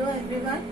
Hello everyone.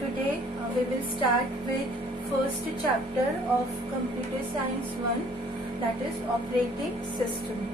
Today we will start with first chapter of Computer Science 1, that is operating system.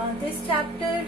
In this chapter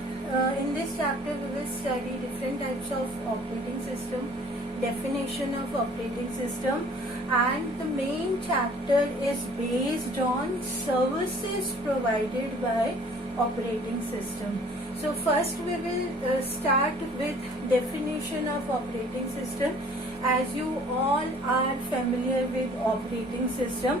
we will study different types of operating system, definition of operating system, and the main chapter is based on services provided by operating system. So first we will start with definition of operating system. As you all are familiar with operating system,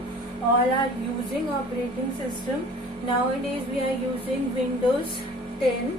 all are using operating system. Nowadays we are using Windows 10,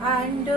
and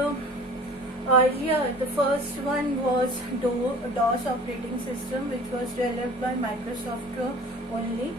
earlier the first one was DOS operating system, which was developed by Microsoft only.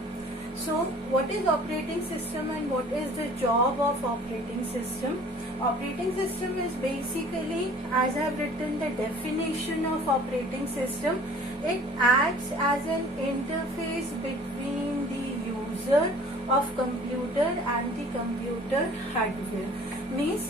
So what is operating system and what is the job of operating system? Operating system is basically, as I have written the definition of operating system, it acts as an interface between the user of computer and the computer hardware. Means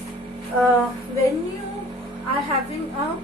when you are having a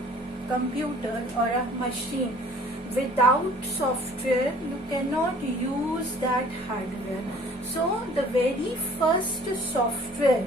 computer or a machine, without software you cannot use that hardware. So the very first software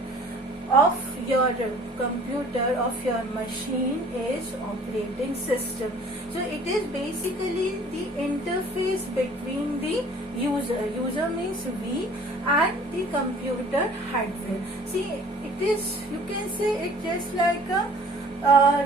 of your computer, of your machine, is operating system. So it is basically the interface between the user means we, and the computer hardware. See, it is, you can say it just like a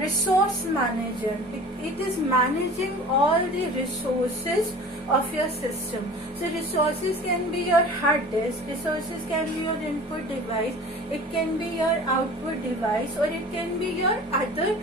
resource manager. It is managing all the resources of your system. So resources can be your hard disk, resources can be your input device, it can be your output device, or it can be your other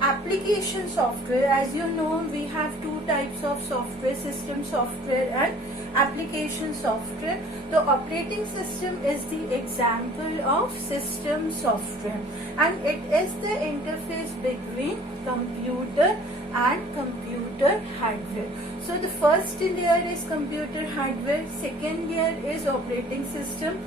application software. As you know, we have two types of software: system software and application software. The operating system is the example of system software, and it is the interface between computer and computer hardware. So the first layer is computer hardware, second layer is operating system,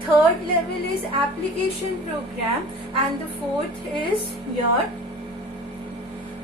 third level is application program, and the fourth is your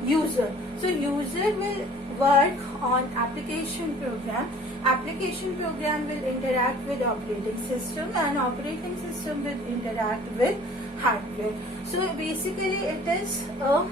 user. So user will work on application program. Application program will interact with operating system, and operating system will interact with hardware. So basically it is a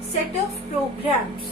set of programs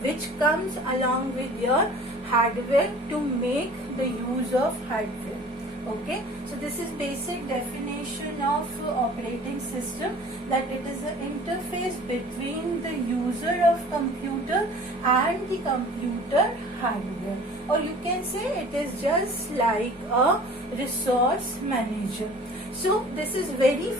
which comes along with your hardware to make the use of hardware. Okay, so this is basic definition of operating system, that it is an interface between the user of computer and the computer hardware, or you can say it is just like a resource manager. So this is very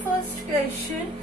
first question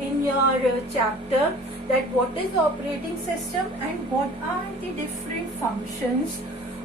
in your chapter, that what is operating system and what are the different functions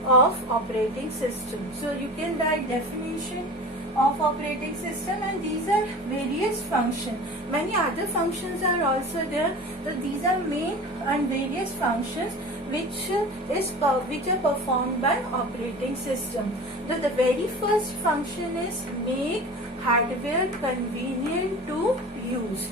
of operating system. So you can write definition of operating system, and these are various functions. Many other functions are also there, so these are main and various functions which are performed by operating system. So the very first function is make hardware convenient to use.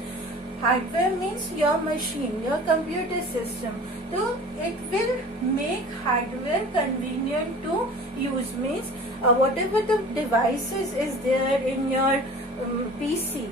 Hardware means your machine, your computer system. So it will make hardware convenient to use, means whatever the devices is there in your PC,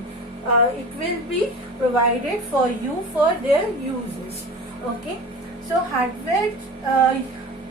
it will be provided for you for their uses. Okay, so hardware,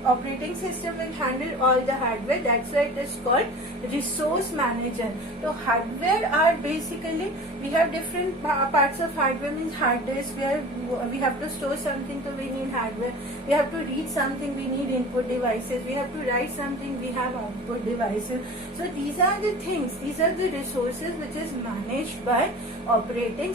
operating system will handle all the hardware. That's why it is called resource manager. So hardware are basically, we have different parts of hardware. Means hard disk, where we have to store something, so we need hardware. We have to read something, we need input devices. We have to write something, we have output devices. So these are the things, these are the resources which is managed by operating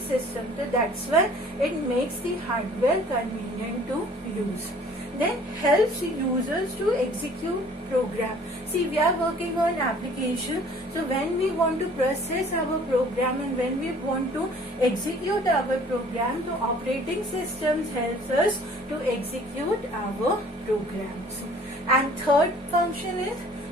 system. So that's why it makes the hardware convenient to use. Then helps users to execute program. See, we are working on application, so when we want to process our program and when we want to execute our program, so operating systems helps us to execute our programs. And third function is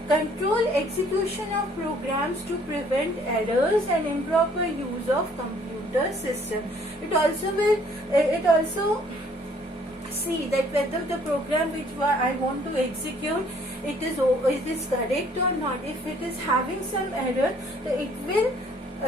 control execution of programs to prevent errors and improper use of computer system. It also see that whether the program which I want to execute, it is correct or not. If it is having some error, so it will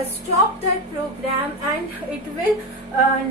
stop that program and it will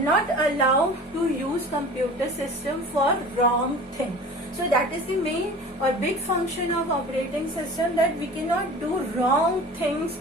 not allow to use computer system for wrong thing. So that is the main or big function of operating system, that we cannot do wrong things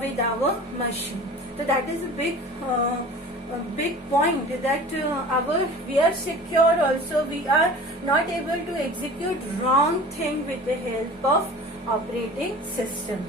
with our machine. So that is a big point, that we are secure also, we are not able to execute wrong thing with the help of operating system.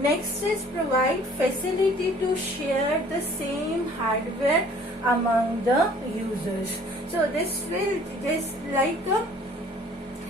Next is provide facility to share the same hardware among the users. So this will just like a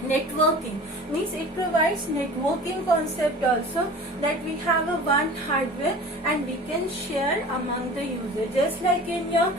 networking, means it provides networking concept also, that we have a one hardware and we can share among the user. Just like in your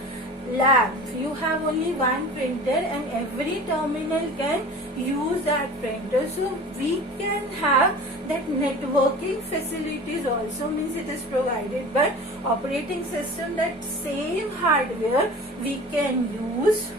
lab, you have only one printer and every terminal can use that printer. So we can have that networking facilities also, means it is provided by operating system, that same hardware we can use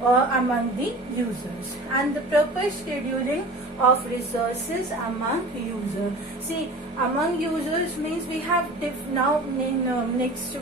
among the users. And the proper scheduling of resources among users. See, among users means we have now in next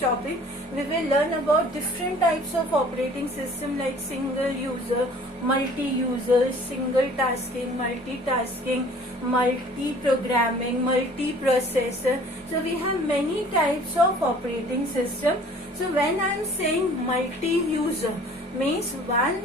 topic we will learn about different types of operating system, like single user, multi-user, single tasking, multitasking, multi-programming, multi-processor. So we have many types of operating system. So when I am saying multi-user, means one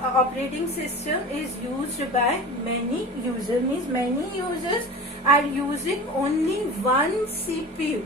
operating system is used by many users, means many users are using only one CPU,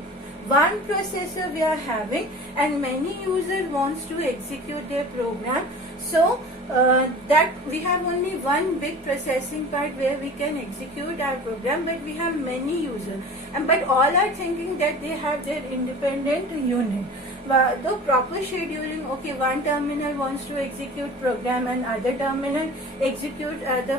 one processor we are having, and many users wants to execute their program. So that we have only one big processing part where we can execute our program, but we have many users, but all are thinking that they have their independent unit. The proper scheduling, okay, one terminal wants to execute program and other terminal execute other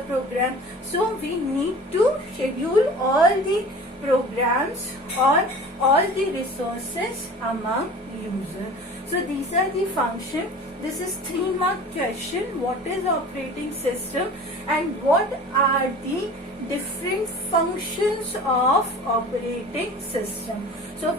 program. So we need to schedule all the programs or all the resources among users. So these are the functions. This is 3-mark question. What is operating system and what are the different functions of operating system? So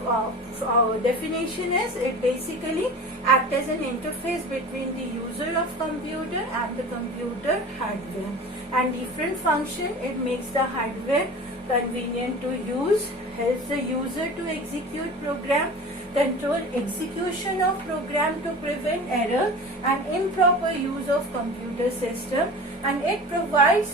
our definition is, it basically acts as an interface between the user of computer and the computer hardware. And different function, it makes the hardware convenient to use, helps the user to execute program, control execution of program to prevent error and improper use of computer system, and it provides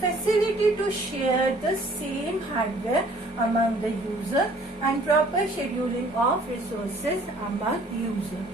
facility to share the same hardware among the user and proper scheduling of resources among user.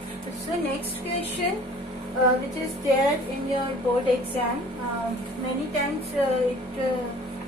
So next question which is there in your board exam, many times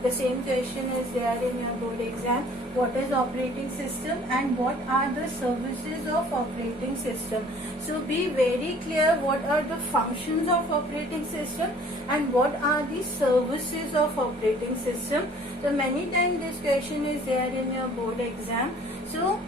the same question is there in your board exam. What is operating system and what are the services of operating system? So be very clear what are the functions of operating system and what are the services of operating system. So many times this question is there in your board exam. So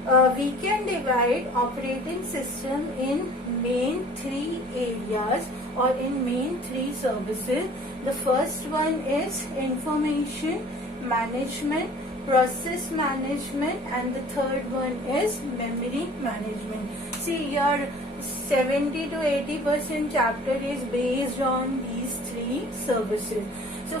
we can divide operating system in main 3 areas or in main 3 services. The first one is information management, process management, and the third one is memory management. See, your 70 to 80% chapter is based on these 3 services. So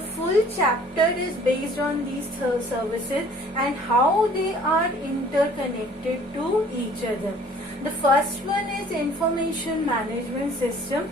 full chapter is based on these services and how they are interconnected to each other. The first one is information management system.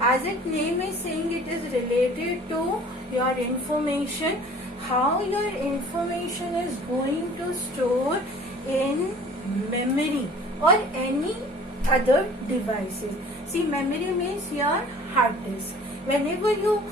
As its name is saying, it is related to your information, how your information is going to store in memory or any other devices. See, memory means your hard disk. Whenever you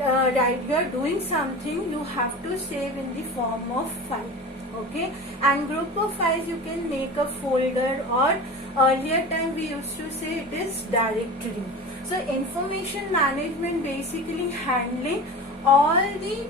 are doing something, you have to save in the form of file. Okay, and group of files you can make a folder, or earlier time we used to say it is directory. So information management basically handling all the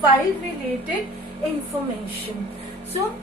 file related information. So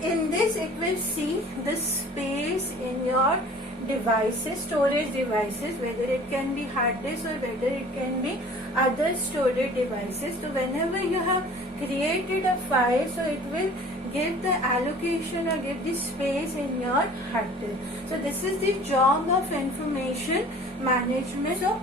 in this it will see the space in your devices, storage devices, whether it can be hard disk or whether it can be other storage devices. So whenever you have created a file, so it will give the allocation or give the space in your hard disk. So this is the job of information management. So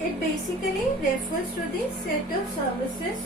it basically refers to the set of services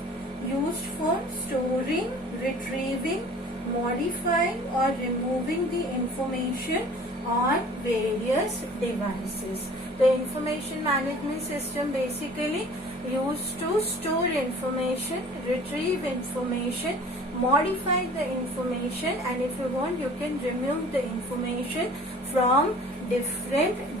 used for storing, retrieving, modifying or removing the information on various devices. The information management system basically used to store information, retrieve information, modify the information, and if you want you can remove the information from different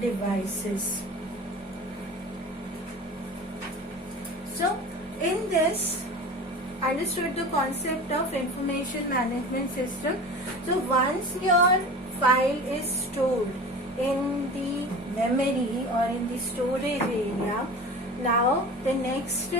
devices. So in this, understood the concept of information management system. So once your file is stored in the memory or in the storage area, now the next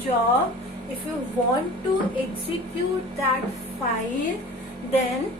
job, if you want to execute that file, then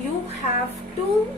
you have to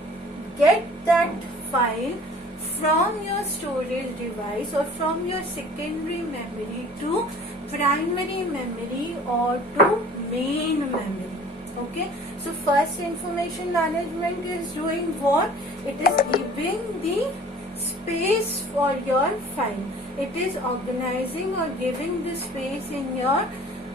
get that file from your storage device or from your secondary memory to primary memory or to main memory. Okay, so first information management is doing what? It is giving the space for your file. It is organizing or giving the space in your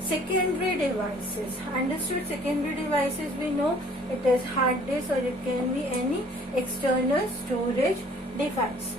secondary devices. Understood? Secondary devices, we know it is hard disk or it can be any external storage device.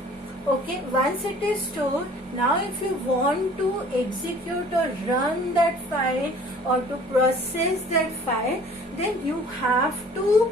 Okay, once it is stored, now if you want to execute or run that file or to process that file, then you have to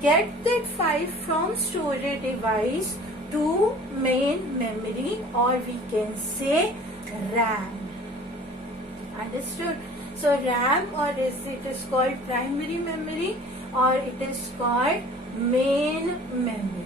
get that file from storage device to main memory, or we can say RAM. Understood? So RAM, or it is called primary memory, or it is called main memory.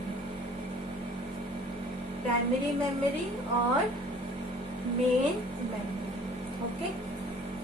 Primary memory or main memory. Okay,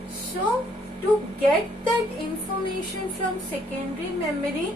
so to get that information from secondary memory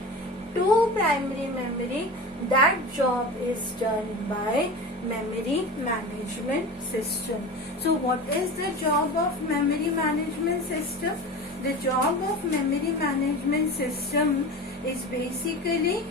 to primary memory, that job is done by memory management system. So what is the job of memory management system? The job of memory management system is basically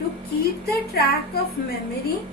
to keep the track of memory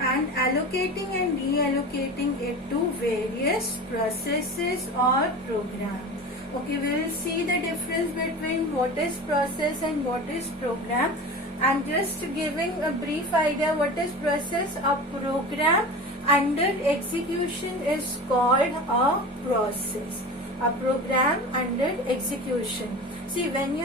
and allocating and reallocating it to various processes or programs. Okay, we will see the difference between what is process and what is program. And just giving a brief idea what is process. A program under execution is called a process. A program under execution. See, when you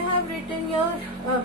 have written your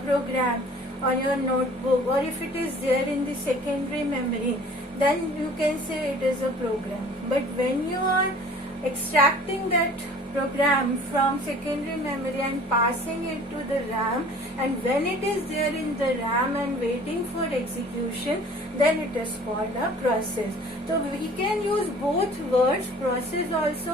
program on your notebook, or if it is there in the secondary memory, then you can say it is a program. But when you are extracting that program from secondary memory and passing it to the RAM, and when it is there in the RAM and waiting for execution, then it is called a process. So we can use both words, process also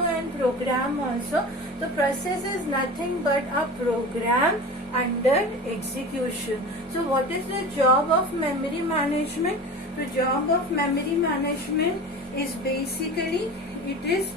and program also. The process is nothing but a program under execution. So what is the job of memory management? The job of memory management is basically, it is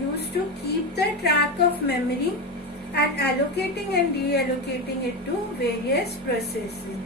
used to keep the track of memory and allocating and reallocating it to various processes.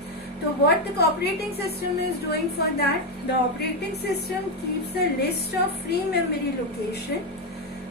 So what the operating system is doing for that? The operating system keeps a list of free memory location.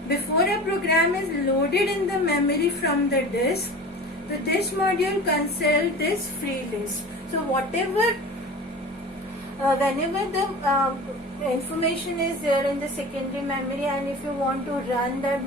Before a program is loaded in the memory from the disk, this module consults this free list. So whatever, whenever the information is there in the secondary memory, and if you want to run that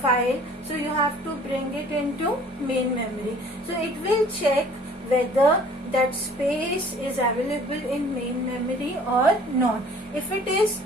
file, so you have to bring it into main memory. So it will check whether that space is available in main memory or not. If it is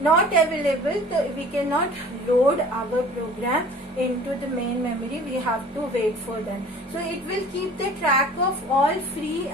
not available, we cannot load our program into the main memory. We have to wait for that. So it will keep the track of all free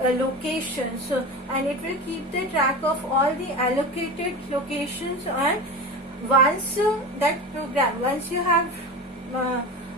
locations. So, and it will keep the track of all the allocated locations. And once that program, once you have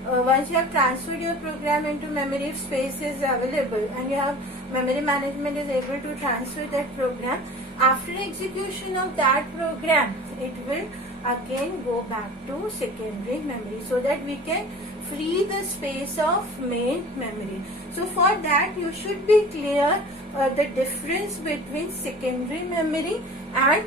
once you have transferred your program into memory, if space is available and you have memory management is able to transfer that program, after execution of that program, it will again go back to secondary memory so that we can free the space of main memory. So for that you should be clear the difference between secondary memory and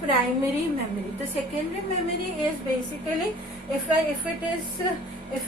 primary memory. The secondary memory is basically, if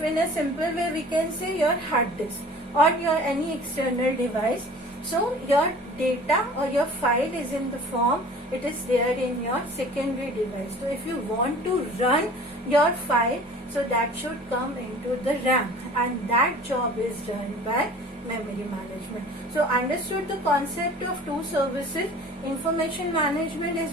in a simple way we can say your hard disk or your any external device. So your data or your file is in the form, it is there in your secondary device. So if you want to run your file, so that should come into the RAM, and that job is done by memory management. So understood the concept of two services. Information management is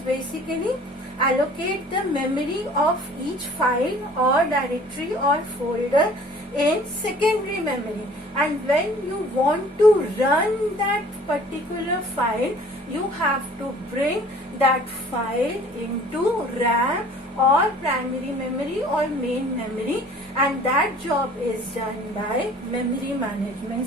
basically allocate the memory of each file or directory or folder in secondary memory, and when you want to run that particular file, you have to bring that file into RAM or primary memory or main memory, and that job is done by memory management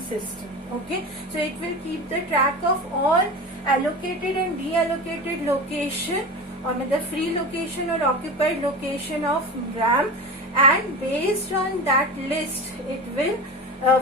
system. Okay, so it will keep the track of all allocated and deallocated location, or the free location or occupied location of RAM, and based on that list it will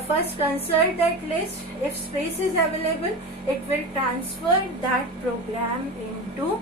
first consult that list. If space is available, it will transfer that program into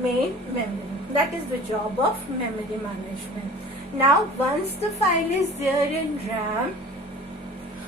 main memory. That is the job of memory management. Now once the file is there in RAM,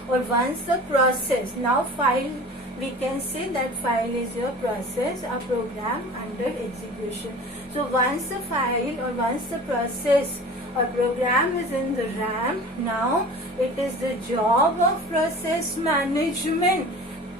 or once the process, now file, we can say that file is your process, a program under execution. So once the file or once the process or program is in the RAM, now it is the job of process management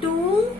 to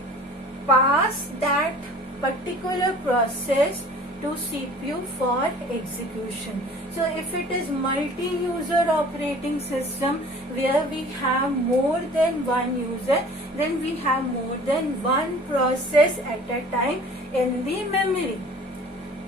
pass that particular process to CPU for execution. So if it is multi-user operating system where we have more than one user, then we have more than one process at a time in the memory,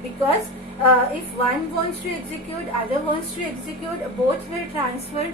because if one wants to execute, other wants to execute, both will transfer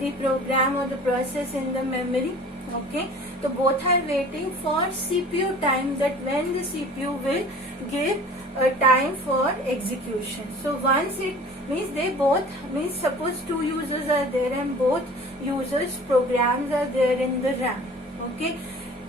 the program or the process in the memory. Okay, so both are waiting for CPU time, that when the CPU will give a time for execution. So once it means they both, means suppose two users are there and both users programs are there in the RAM. Okay,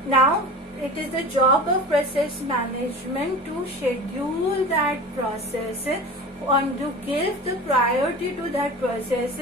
now it is the job of process management to schedule that process and to give the priority to that process,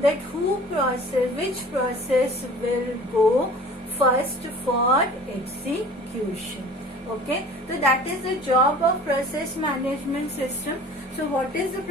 that which process will go first for execution. Okay, so that is the job of process management system. So what is the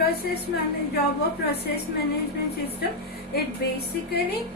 job of process management system? It basically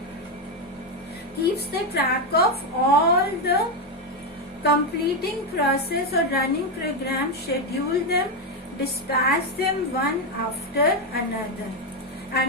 keeps the track of all the completing process or running program, schedule them, dispatch them one after another,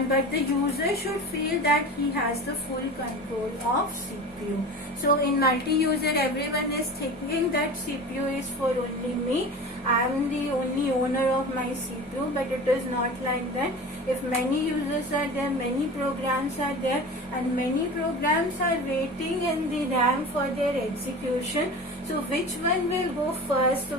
but the user should feel that he has the full control of CPU. So in multi-user, everyone is thinking that CPU is for only me, I am the only owner of my CPU, but it is not like that. If many users are there, many programs are there, and many programs are waiting in the RAM for their execution, so which one will go first? So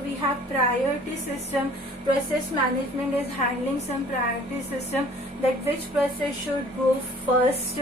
we have priority system. Process management is handling some priority system, that which process should go first.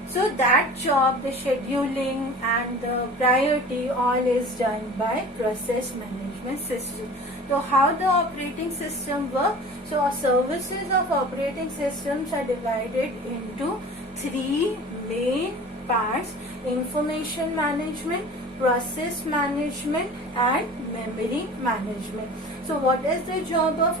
So that job, the scheduling and the priority, all is done by process management system. So how the operating system works? So our services of operating systems are divided into three main parts: information management, process management, and memory management. So what is the job of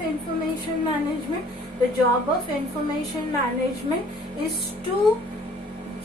information management? The job of information management is to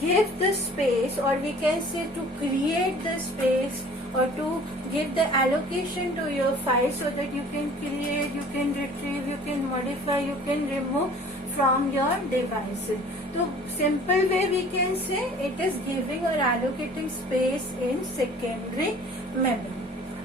give the space, or we can say to create the space, or to give the allocation to your file so that you can create, you can retrieve, you can modify, you can remove from your devices. So simple way we can say it is giving or allocating space in secondary memory.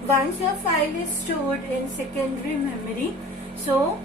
Once your file is stored in secondary memory, so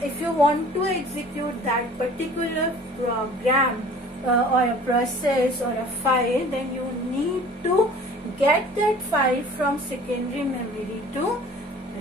if you want to execute that particular program or a process or a file, then you need to get that file from secondary memory to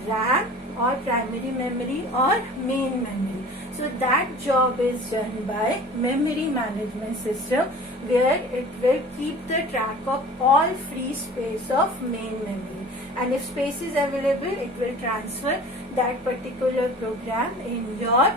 RAM or primary memory or main memory. So that job is done by memory management system, where it will keep the track of all free space of main memory, and if space is available, it will transfer that particular program in your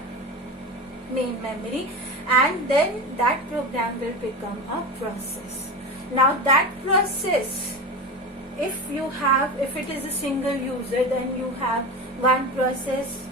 main memory, and then that program will become a process. Now that process, if it is a single user, then you have one process,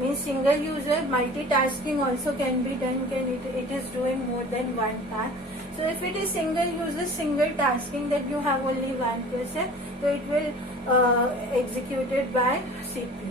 means single user. Multitasking also can be done, it is doing more than one task. So if it is single user, single tasking, that you have only one process, so it will executed by CPU.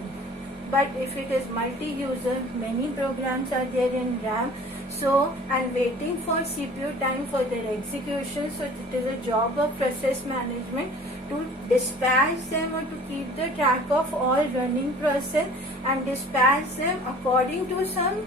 But if it is multi-user, many programs are there in RAM, so and waiting for CPU time for their execution, so it is a job of process management to dispatch them or to keep the track of all running process and dispatch them according to some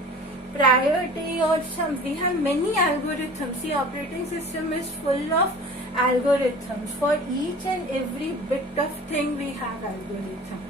priority or some. We have many algorithms. The operating system is full of algorithms. For each and every bit of thing we have algorithm.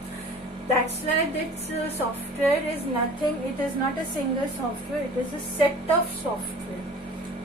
That's why this software is nothing. It is not a single software. It is a set of software.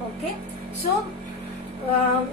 Okay. So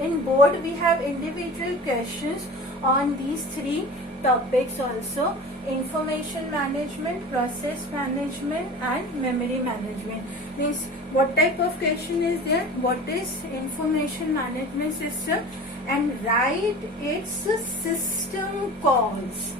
in board we have individual questions on these three topics also: information management, process management, and memory management. Means what type of question is there? What is information management system? And write its system calls.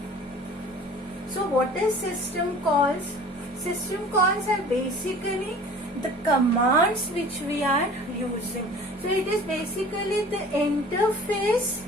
So what is system calls? System calls are basically the commands which we are using. So it is basically the interface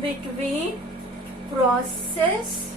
between process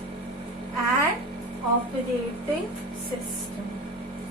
and operating system.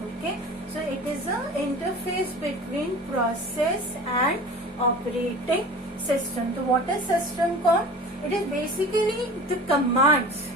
Okay, so it is an interface between process and operating system. So what is system call? It is basically the commands,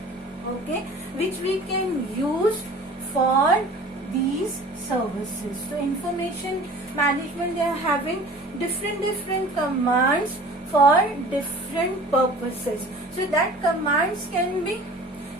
okay, which we can use for these services. So information management, they are having different commands for different purposes. So that commands can be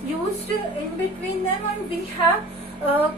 used in between them, and we have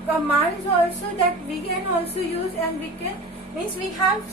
commands also that we can also use, and we can, means we have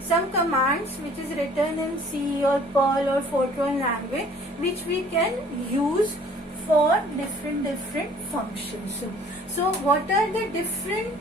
some commands which is written in C or Perl or Fortran language, which we can use for different functions. So what are the different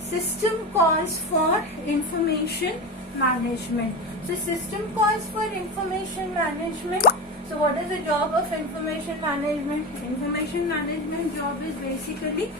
system calls for information management? So system calls for information management. So what is the job of information management? Information management job is basically,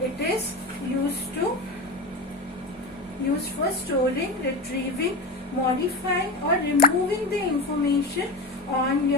it is used for storing, retrieving, modifying or removing the information on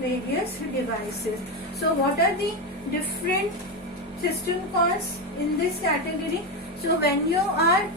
various devices. So what are the different system calls in this category? So when you are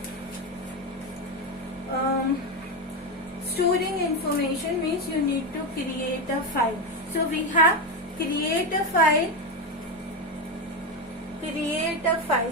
storing information, means you need to create a file. So we have create a file.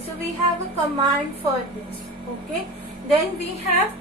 So we have a command for this. Okay. Then we have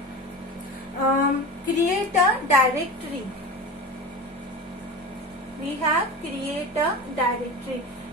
create a directory.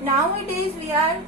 Nowadays we are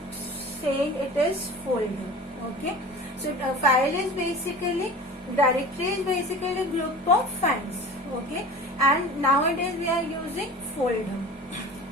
saying it is folder. Okay. So a file is basically, directory is basically a group of files. Okay. And nowadays we are using folder.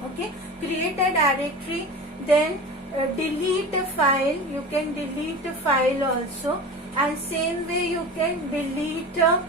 Okay. Create a directory. Then delete a file. You can delete a file also. And same way you can delete a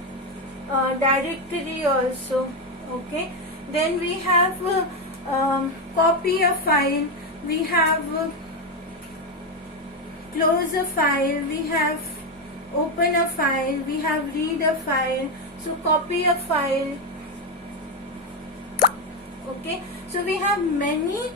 directory also. Okay. Then we have copy a file. We have close a file. We have open a file. We have read a file. So copy a file. Okay. So we have many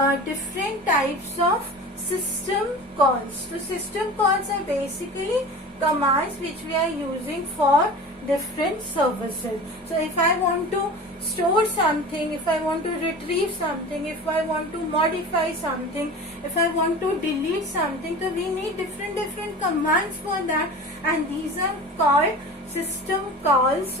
different types of system calls. So system calls are basically commands which we are using for different services. So if I want to store something, if I want to retrieve something, if I want to modify something, if I want to delete something, so we need different commands for that, and these are called system calls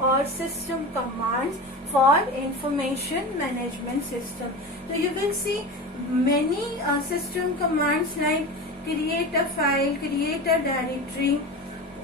or system commands for information management system. So you will see many system commands like create a file, create a directory,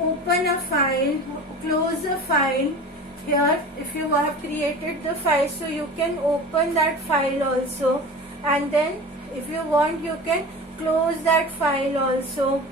open a file, close a file. Here if you have created the file, so you can open that file also, and then if you want you can close that file also.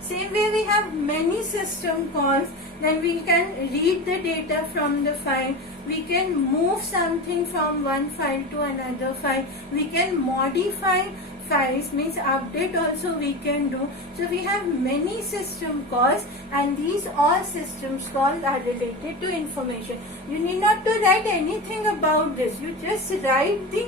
Same way we have many system calls. Then we can read the data from the file, we can move something from one file to another file, we can modify files, means update also we can do. So we have many system calls, and these all systems calls are related to information. You need not to write anything about this, you just write the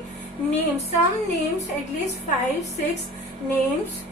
names, some names, at least 5-6 names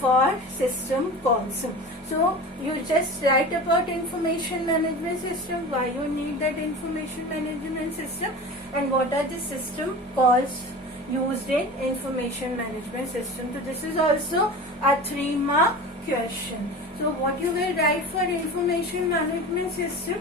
for system calls. So you just write about information management system, why you need that information management system, and what are the system calls used in information management system. So this is also a 3-mark question. So what you will write for information management system,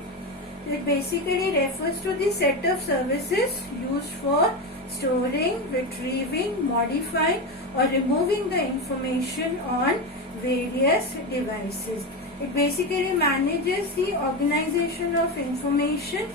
it basically refers to the set of services used for storing, retrieving, modifying or removing the information on various devices. It basically manages the organization of information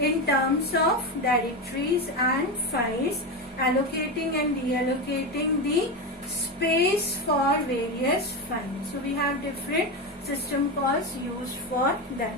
in terms of directories and files, allocating and reallocating the space for various files. So we have different system calls used for that.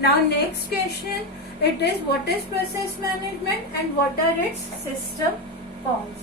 Now next question, it is what is process management and what are its system calls.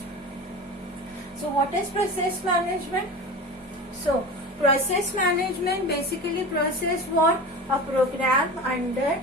So what is process management? So process management basically process what? A program under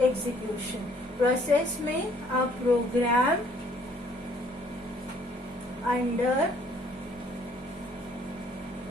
execution. Process means a program under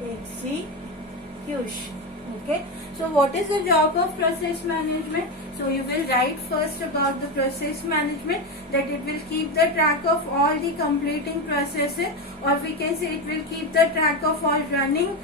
execution. Okay. So what is the job of process management? So you will write first about the process management, that it will keep the track of all the completing processes, or we can say it will keep the track of all running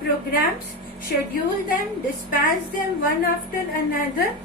programs, schedule them, dispatch them one after another.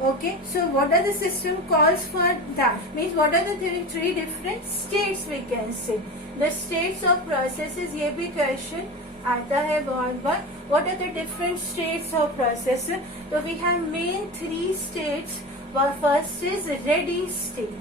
Okay, so what are the system calls for that? Means what are the three different states we can say? The states of processes, ये भी question आता है बहुत बार. What are the different states of process? So we have main 3 states. Well, first is ready state,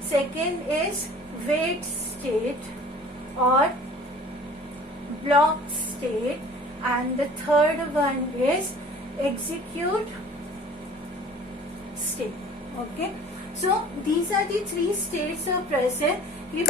second is wait state or block state, and the third one is execute state. Okay, so these are the 3 states of process.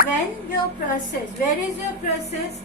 When your process, where is your process?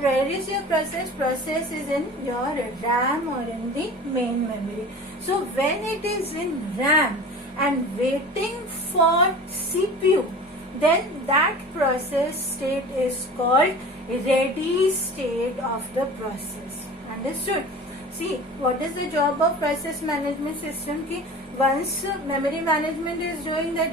Where is your process? Process is in your RAM or in the main memory. So when it is in RAM and waiting for CPU, then that process state is called ready state of the process. Understood? See, what is the job of process management system? Ki once memory management is doing that,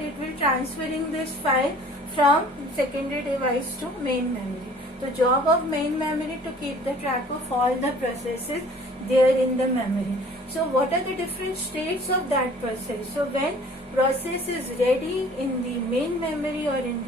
it will transferring this file from secondary device to main memory. The job of main memory to keep the track of all the processes there in the memory. So what are the different states of that process? So when process is ready in the main memory or in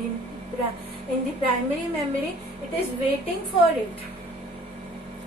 the primary memory, it is waiting for it.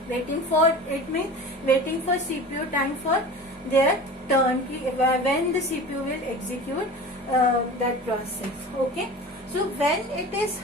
Waiting for it means waiting for CPU time for their turn, when the CPU will execute that process. Okay, so when it is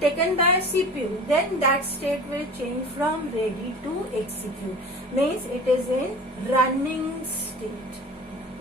taken by a CPU, then that state will change from ready to execute. Means it is in running state.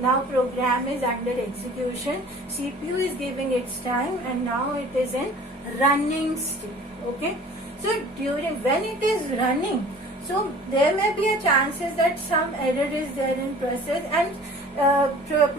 Now program is under execution, CPU is giving its time, and now it is in running state. Okay, so during when it is running, so there may be a chances that some error is there in process, and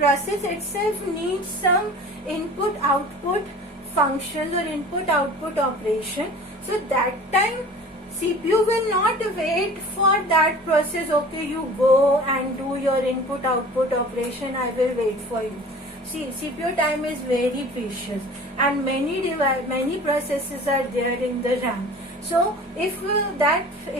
process itself needs some input output functions or input output operation. So that time CPU will not wait for that process. Okay, you go and do your input output operation, I will wait for you. See, CPU time is very precious, and many processes are there in the RAM. So if the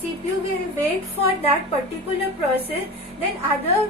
CPU will wait for that particular process, then other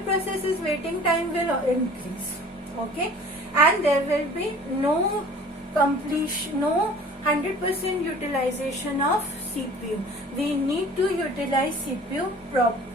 processes waiting time will increase. Okay, and there will be no 100% utilization of CPU. We need to utilize CPU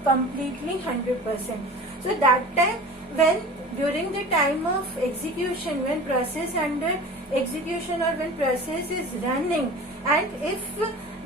completely 100%. So that time, when during the time of execution, when process under execution or when process is running, and if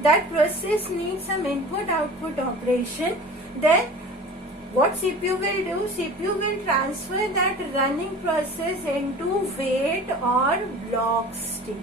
that process needs some input output operation, then what CPU will do? CPU will transfer that running process into wait or block state.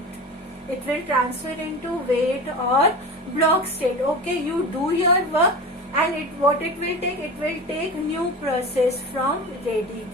It will transfer into wait or block state. Okay, you do your work, and what it will take? It will take new process from ready.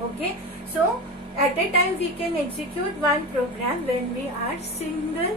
Okay, so at a time we can execute one program when we are single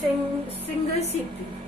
CPU.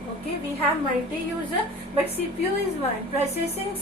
Okay, we have multi-user, but CPU is one. Processing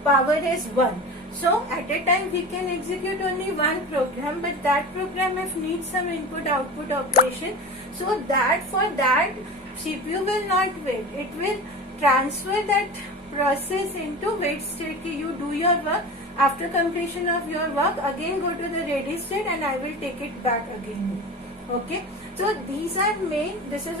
power is one. So at a time we can execute only one program, but that program if needs some input output operation, so that for that CPU will not wait. It will transfer that process into wait state. You do your work. After completion of your work, again go to the ready state, and I will take it back again. Okay, so these are main. This is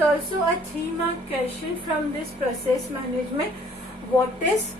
also a 3-mark question from this process management. What is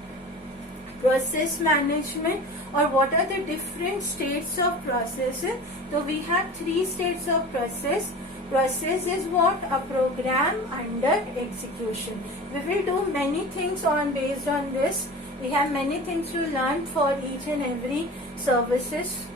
process management, or what are the different states of processes? So we have 3 states of process. Process is what? A program under execution. We will do many things based on this. We have many things to learn for each and every services.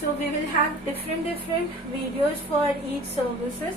So we will have different videos for each services.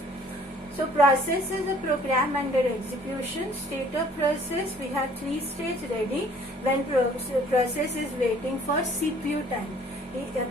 So process is a program under execution. State of process, we have 3 states ready when process is waiting for CPU time.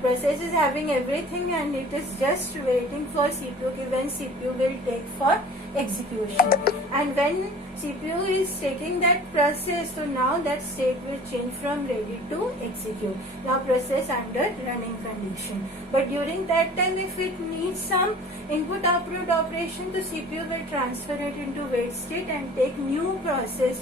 Process is having everything, and it is just waiting for CPU when CPU will take for execution. And when CPU is taking that process, so now that state will change from ready to execute. Now process under running condition. But during that time, if it needs some input output operation, the CPU will transfer it into wait state and take new process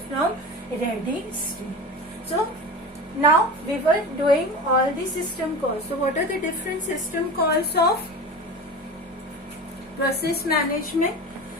from ready state. So now we were doing all the system calls. So what are the different system calls of process management?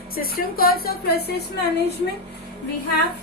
System calls of process management. We have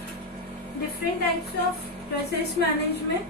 different types of process management,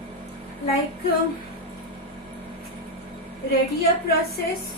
like ready a process,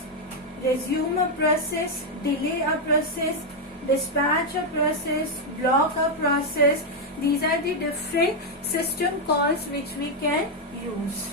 resume a process, delay a process, dispatch a process, block a process. These are the different system calls which we can use.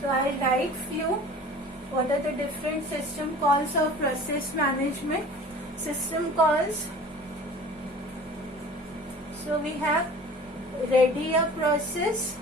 So I write few. What are the different system calls of process management? System calls. So we have ready a process,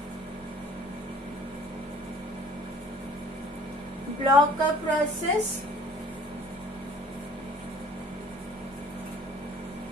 block a process,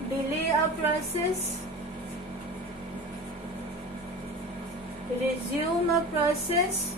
delay a process, resume a process,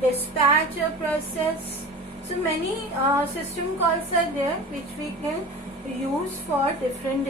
dispatch a process. So many system calls are there which we can use for different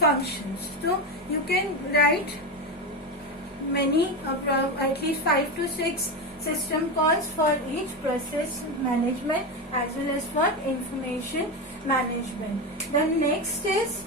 functions. So you can write many, at least 5 to 6 system calls for each process management as well as for information management. The next is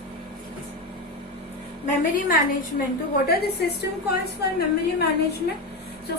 memory management. So what are the system calls for memory management? So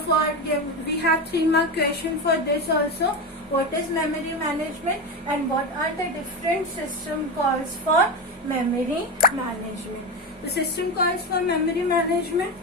we have 3-mark question for this also. What is memory management, and what are the different system calls for memory management? The system calls for memory management.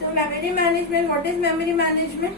So memory management, what is memory management?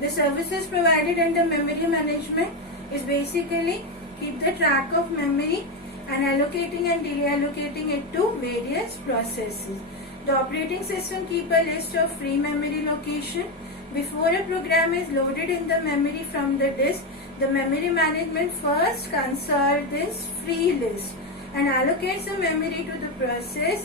The services provided under memory management is basically keep the track of memory and allocating and reallocating it to various processes. The operating system keep a list of free memory location. before a program is loaded in the memory from the disk, the memory management first consults this free list and allocates the memory to the process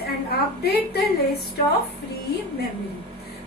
and update the list of free memory.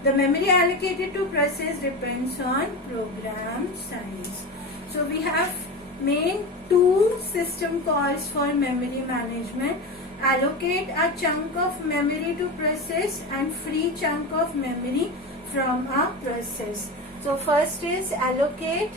The memory allocated to process depends on program size. So we have main two system calls for memory management. Allocate a chunk of memory to process and free chunk of memory from a process. So first is allocate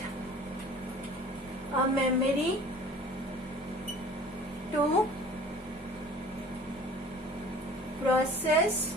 a memory to process,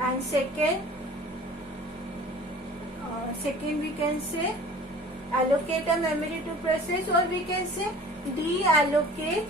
and second we can say allocate a memory to process, or we can say deallocate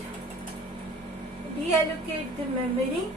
the memory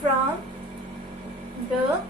from the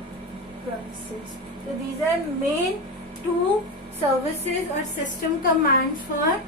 process. So these are main two services or system commands for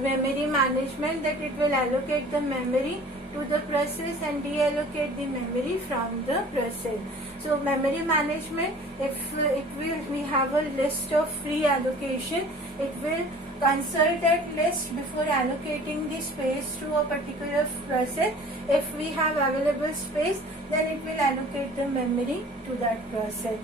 memory management, that it will allocate the memory to the process and deallocate the memory from the process. So memory management, if we have a list of free allocation, it will consult that list before allocating the space to a particular process. If we have available space, then it will allocate the memory to that process,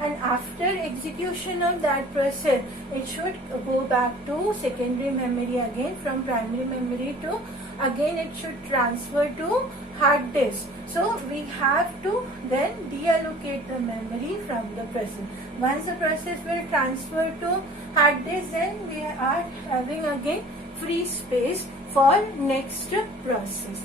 and after execution of that process, it should go back to secondary memory again. From primary memory to again it should transfer to hard disk. So we have to then deallocate the memory from the process. Once the process will transfer to hard disk, then we are having again free space for next process.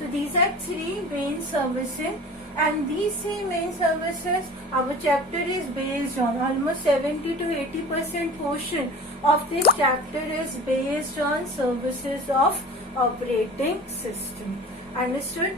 So these are three main services, and these three main services our chapter is based on. Almost 70 to 80% portion of this chapter is based on services of operating system. Understood?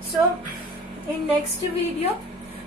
So in next video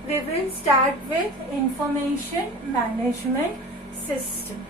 we will start with information management system.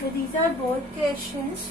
So these are board questions.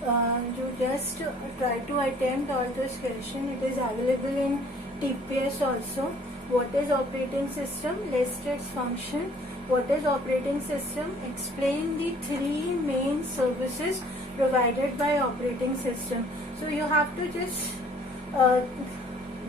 You just try to attempt all those questions. It is available in TPS also. What is operating system? List its function. What is operating system? Explain the three main services provided by operating system. So you have to just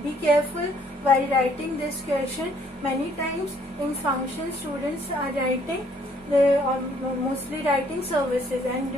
be careful while writing this question. Many times in function students are writing, they are mostly writing services, and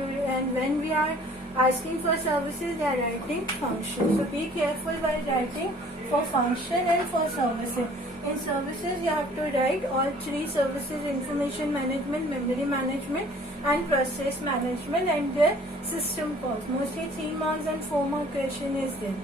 when we are asking for services, they are writing function. So be careful while writing for function and for services. In services you have to write all three services: information management, memory management and process management, and their system calls. Mostly 3 marks and 4 mark question is there.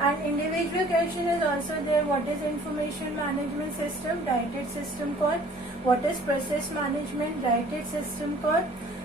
And individual question is also there. What is information management system? Write its system call. What is process management? Write its system call.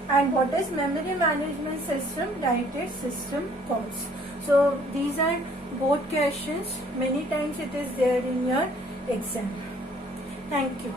And what is memory management system? Write its system calls. So these are both questions. Many times it is there in your exam. Thank you.